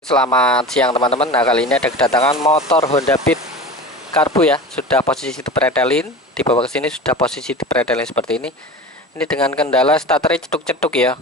Selamat siang teman-teman. Nah, kali ini ada kedatangan motor Honda Beat Karbu ya. Sudah posisi dipretelin, dibawa ke sini sudah posisi dipretelin seperti ini. Ini dengan kendala starternya ceduk-ceduk ya.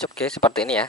Oke, seperti ini ya.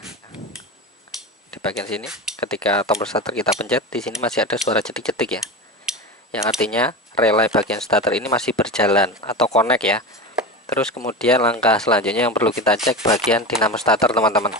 Di bagian sini ketika tombol starter kita pencet, di sini masih ada suara cetik-cetik ya. Yang artinya relay bagian starter ini masih berjalan atau connect ya. Terus kemudian langkah selanjutnya yang perlu kita cek bagian dinamo starter teman-teman.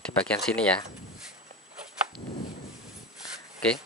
Di bagian sini ya. Oke.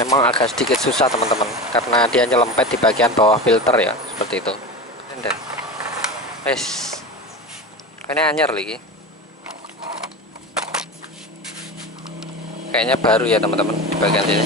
Memang agak sedikit susah teman-teman karena dia nyelempet di bagian bawah filter ya, seperti itu. Dan wes ini anyar lagi, kayaknya baru ya teman-teman di bagian sini.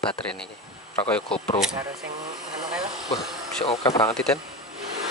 Baterai ini pakai GoPro. Wah, bisa oke banget itu.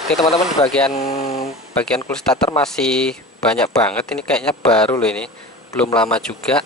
Oke teman-teman, di bagian cool starter masih banyak banget. Ini kayaknya baru loh, ini belum lama juga.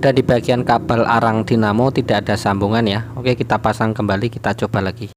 Dan di bagian kabel arang dinamo tidak ada sambungan ya. Oke, kita pasang kembali, kita coba lagi.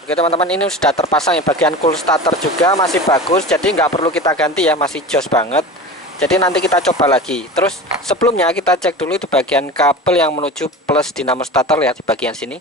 Oke teman-teman, ini sudah terpasang ya. Bagian cool starter juga masih bagus, jadi nggak perlu kita ganti ya, masih jos banget. Jadi nanti kita coba lagi. Terus sebelumnya kita cek dulu di bagian kabel yang menuju plus dinamo starter ya, di bagian sini.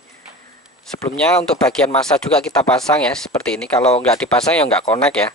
Sebelumnya untuk bagian massa juga kita pasang ya, seperti ini. Kalau nggak dipasang ya nggak connect ya.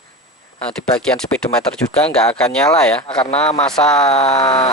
Nah, di bagian speedometer juga nggak akan nyala ya, karena massa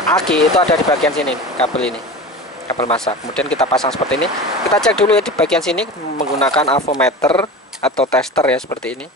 aki itu ada di bagian sini, kabel ini, kabel massa. Kemudian kita pasang seperti ini. Kita cek dulu ya di bagian sini menggunakan avometer atau tester ya, seperti ini.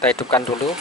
Kita hidupkan dulu.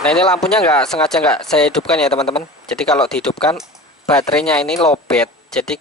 Nah, ini lampunya sengaja nggak saya hidupkan ya teman-teman. Jadi kalau dihidupkan baterainya ini lowbat. Jadi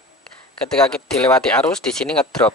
ketika kita dilewati arus di sini ngedrop.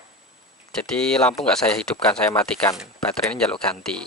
Jadi lampu nggak saya hidupkan, saya matikan. Baterai ini jaluk ganti.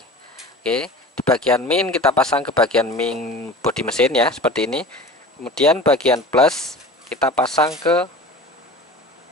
Oke, di bagian main kita pasang ke bagian main bodi mesin ya, seperti ini. Kemudian bagian plus kita pasang ke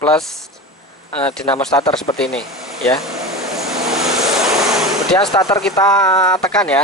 plus dinamo starter seperti ini ya. Kemudian starter kita tekan ya.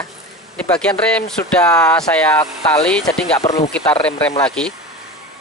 Di bagian rem sudah saya tali, jadi nggak perlu kita rem lagi.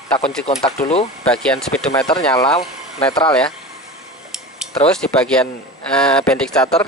Kita kunci kontak dulu. Bagian speedometer nyala netral ya. Terus di bagian bending starter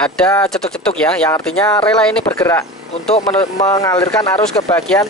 ada cetuk-cetuk ya, yang artinya relay ini bergerak untuk mengalirkan arus ke bagian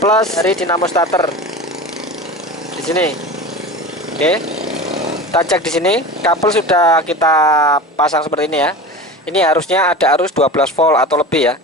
plus dari dinamo starter. Di sini. Oke. Kita cek di sini, kabel sudah kita pasang seperti ini ya. Ini harusnya ada arus 12 volt atau lebih ya.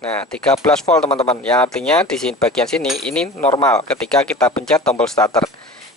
Nah, 13 volt teman-teman. Yang artinya di sini bagian sini ini normal ketika kita pencet tombol starter.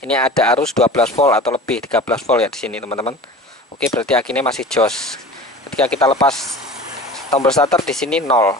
Ini ada arus 12 volt atau lebih, 13 volt ya di sini teman-teman. Oke, berarti akhirnya masih jos. Ketika kita lepas tombol starter di sini 0.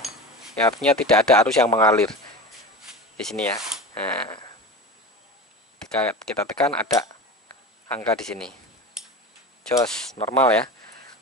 Yang artinya tidak ada arus yang mengalir di sini ya. Nah, ketika kita tekan ada angka di sini. Jos, normal ya.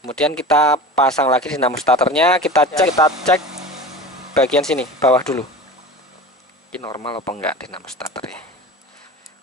Kemudian kita pasang lagi dinamo starternya, kita cek bagian sini bawah dulu. Ini normal apa enggak dinamo starter ya?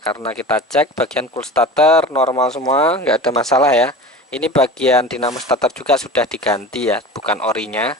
Karena kita cek bagian cool starter normal semua, nggak ada masalah ya. Ini bagian dinamo starter juga sudah diganti ya, bukan orinya.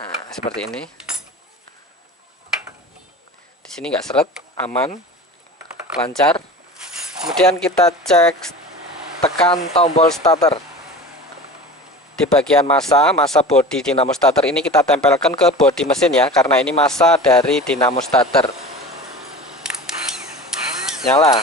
Nah, seperti ini. Di sini nggak seret, aman, lancar. Kemudian kita cek, tekan tombol starter. Di bagian massa bodi dinamo starter ini kita tempelkan ke bodi mesin ya, karena ini massa dari dinamo starter. Nyala,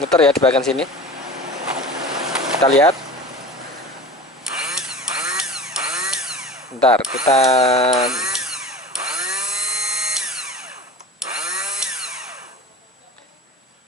muter ya di bagian sini. Kita lihat. Bentar,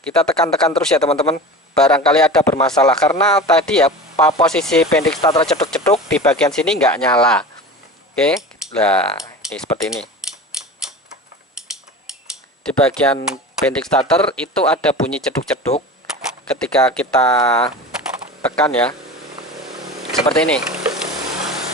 kita tekan-tekan terus ya teman-teman. Barangkali ada bermasalah karena tadi ya posisi bending starter ceduk-ceduk di bagian sini nggak nyala. Oke, nah ini seperti ini. Di bagian bending starter itu ada bunyi ceduk-ceduk ketika kita tekan ya, seperti ini.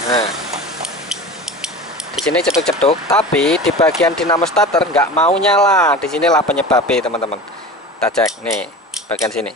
Nah, di sini ceduk-ceduk, tapi di bagian dinamo starter nggak mau nyala. Di sinilah penyebabnya teman-teman. Kita cek nih, bagian sini.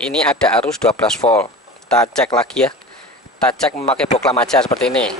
Ini ada arus 12 volt. Kita cek lagi ya. Kita cek memakai boklam aja seperti ini.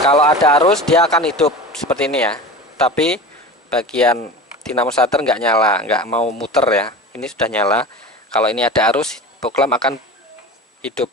Kalau ada arus dia akan hidup seperti ini ya. Tapi bagian dinamo starter nggak nyala, nggak mau muter ya. Ini sudah nyala. Kalau ini ada arus, boklam akan hidup.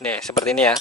Nih seperti ini ya.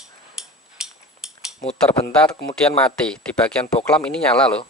Muter bentar kemudian mati. Di bagian boklam ini nyala loh.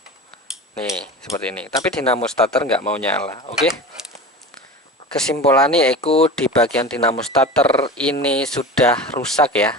Nih seperti ini. Tapi dinamo starter nggak mau nyala. Oke. Kesimpulannya yaitu di bagian dinamo starter ini sudah rusak ya.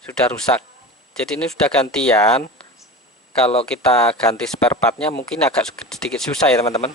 Sudah rusak. Jadi ini sudah gantian. Kalau kita ganti spare partnya mungkin agak sedikit susah ya teman-teman.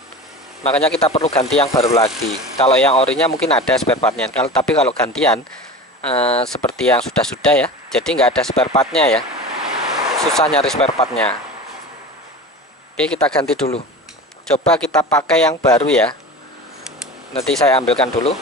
Makanya kita perlu ganti yang baru lagi. Kalau yang orinya mungkin ada spare partnya. Tapi kalau gantian seperti yang sudah ya. Jadi nggak ada spare partnya ya. Susah nyari spare partnya. Oke, kita ganti dulu. Coba kita pakai yang baru ya. Nanti saya ambilkan dulu.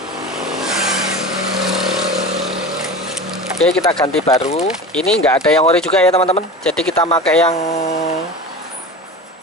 Oke, kita ganti baru. Ini nggak ada yang ori juga ya teman-teman. Jadi kita pakai yang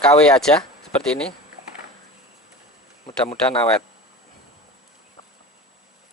KW aja seperti ini. Mudah-mudahan awet.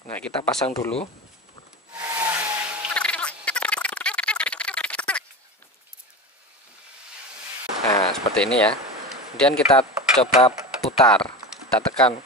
Nah, kita pasang dulu. Nah, seperti ini ya. Kemudian kita coba putar. Kita tekan.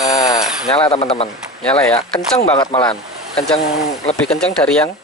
Nah, nyala teman-teman. Nyala ya. Kenceng banget malahan. Kenceng, lebih kenceng dari yang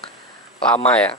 lama ya.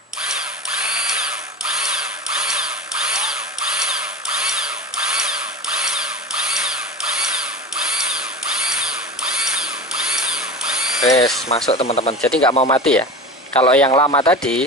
Wes, masuk teman-teman. Jadi nggak mau mati ya. Kalau yang lama tadi,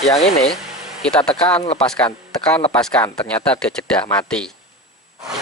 yang ini kita tekan, lepaskan, tekan, lepaskan. Ternyata ada jeda mati.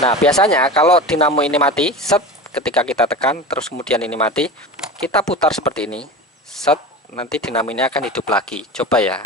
Nah, biasanya kalau dinamo ini mati, set, ketika kita tekan, terus kemudian ini mati, kita putar seperti ini, set, nanti dinamo ini akan hidup lagi. Coba ya.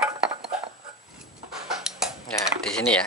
Nah, di sini ya.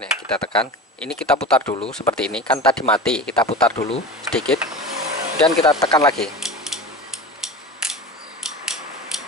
Nah, kita tekan. Ini kita putar dulu seperti ini. Kan tadi mati, kita putar dulu sedikit. Dan kita tekan lagi.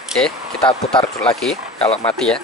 Oke, kita putar lagi. Kalau mati ya,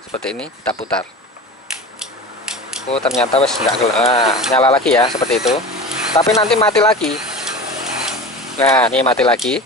seperti ini, kita putar. Oh, ternyata wes nggak nyala lagi ya, seperti itu. Tapi nanti mati lagi. Nah, ini mati lagi.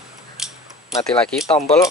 Mati lagi. Tombol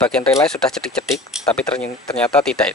bagian relay sudah cedik-cedik, tapi ternyata tidak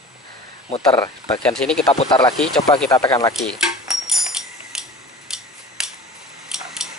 muter. Bagian sini kita putar lagi, coba kita tekan lagi.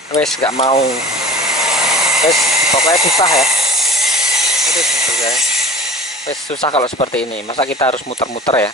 Wes nggak mau. Wes pokoknya susah ya. Wes susah kalau seperti ini. Masa kita harus muter-muter ya.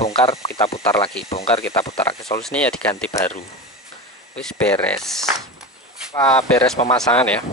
Bongkar kita putar lagi, bongkar kita putar lagi. Solusinya ya diganti baru. Wis beres. Beres pemasangan ya.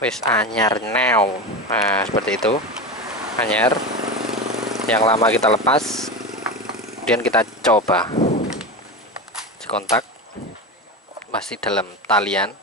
Wis anyar now. Nah, seperti itu. Anyar. Yang lama kita lepas. Kemudian kita coba. Kontak masih dalam talian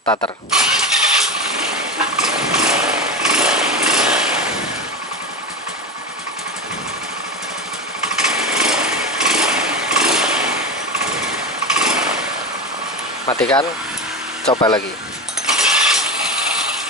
starter. Matikan, coba lagi.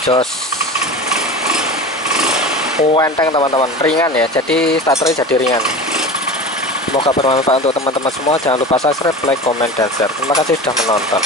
Jos. Enteng teman-teman, ringan ya. Jadi starternya jadi ringan. Semoga bermanfaat untuk teman-teman semua. Jangan lupa subscribe, like, komen, dan share. Terima kasih sudah menonton.